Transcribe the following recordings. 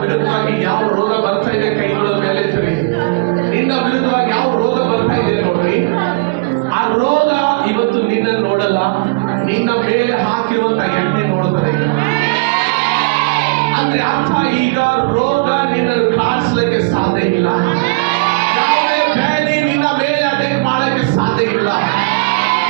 ವಿರುದ್ಧವಾಗಿ ಯಾವ ರೋಗ ಬರ್ತಾ ಇದೆ ಕೈಗಳ ಮೇಲೆ ಎತ್ತಿರಿ. ನಿನ್ನ ವಿರುದ್ಧವಾಗಿ ಯಾವ ರೋಗ ಬರ್ತಾ ಇದೆ ನೋಡ್ರಿ, ಆ ರೋಗ ಇವತ್ತು ನಿನ್ನ ನೋಡಲ್ಲ, ನಿನ್ನ ಮೇಲೆ ಹಾಕಿರುವಂತ ಎಣ್ಣೆ ನೋಡ್ತದೆ. ಅಂದ್ರೆ ಅರ್ಥ, ಈಗ ರೋಗ ನಿನ್ನನ್ನು ಕಾಡಿಸ್ಲಿಕ್ಕೆ ಸಾಧ್ಯ ಇಲ್ಲ. ಯಾವುದೇ ಬ್ಯಾನಿ ನಿನ್ನ ಮೇಲೆ ಅಟ್ಯಾಕ್ ಮಾಡಕ್ಕೆ ಸಾಧ್ಯ ಇಲ್ಲ.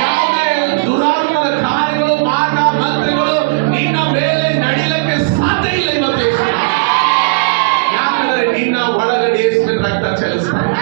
ಯಾವುದೇ ದುರಾತ್ಮದ ಕಾರ್ಯಗಳು, ಮಾಟ ಮಂತ್ರಗಳು ನಿನ್ನ ಮೇಲೆ ನಡಿಲಿಕ್ಕೆ ಸಾಧ್ಯ ಇಲ್ಲ ಇವತ್ತು. ಯಾಕಂದ್ರೆ ನಿನ್ನ ಒಳಗಡೆ ಯೇಸುವಿನ ರಕ್ತ ಚಲಿಸ್ತಾ ಇದೆ.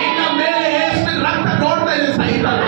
ನಿನ್ನ ಮೇಲೆ ಯೇಸುವಿನ ರಕ್ತ ನೋಡ್ತಾ ಇದೆ ಸೈತಾನ.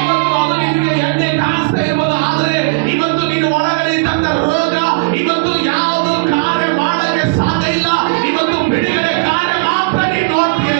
ಇವತ್ತು ಅದು ನಿನಗೆ ಎಣ್ಣೆ ಕಾಣಿಸ್ತಾ ಇರ್ಬೋದು, ಆದ್ರೆ ಇವತ್ತು ನಿನ್ನ ಒಳಗಡೆ ಇದ್ದಂತ ರೋಗ ಇವತ್ತು ಯಾವುದು ಕಾರ್ಯ ಮಾಡಕ್ಕೆ ಸಾಧ್ಯ ಇಲ್ಲ. ಇವತ್ತು ಬಿಡುಗಡೆ ಕಾರ್ಯ ಮಾತ್ರ ನೀನು ನೋಡ್ತೀಯ.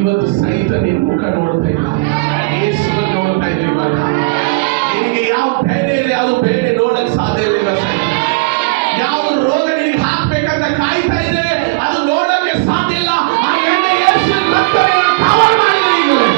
ಇವತ್ತು ಸಹಿತ ನಿನ್ನ ಮುಖ ನೋಡ್ತಾ ಇಲ್ಲ, ಯೇಸುವನ್ನು ನೋಡ್ತಾ ಇಲ್ಲ. ಇವಾಗ ನಿನಗೆ ಯಾವ ಬೇರೆ ಇದೆ, ಅದು ಬೇರೆ ನೋಡಕ್ ಸಾಧ್ಯ ಇಲ್ಲ. ಸಹಿತ ಯಾವ ರೋಗ ನಿನಗೆ ಹಾಕ್ಬೇಕಂತ ಕಾಯ್ತಾ ಇದೆ, ಅದು ನೋಡಕ್ಕೆ ಸಾಧ್ಯ ಇಲ್ಲ. ಆ ಎಣ್ಣೆ ಯೇಸುವಿನ ರಕ್ತವನ್ನು ಕವರ್ ಮಾಡಿದೆ. ಈಗಲೇ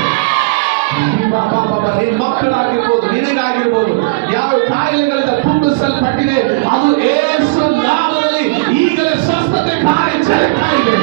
ನಿನ್ನ ಮಕ್ಕಳಾಗಿರ್ಬೋದು, ನಿನಗಾಗಿರ್ಬೋದು, ಯಾವ ಕಾಯಿಲೆಗಳಿಂದ ತುಂಬಿಸಲ್ಪಟ್ಟಿದೆ ಅದು ಯೇಸು ನಾಮದಲ್ಲಿ ಈಗಲೇ ಸ್ವಸ್ಥತೆ ಕಾರ್ಯ ಜರುಗ್ತಾ ಇದೆ.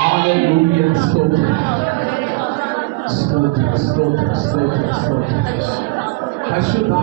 Hallelujah. ಸ್ತೋತ್ರ ಸ್ತೋತ್ರ ಸ್ತೋತ್ರ ಸ್ತೋತ್ರ ಸ್ತೋತ್ರ.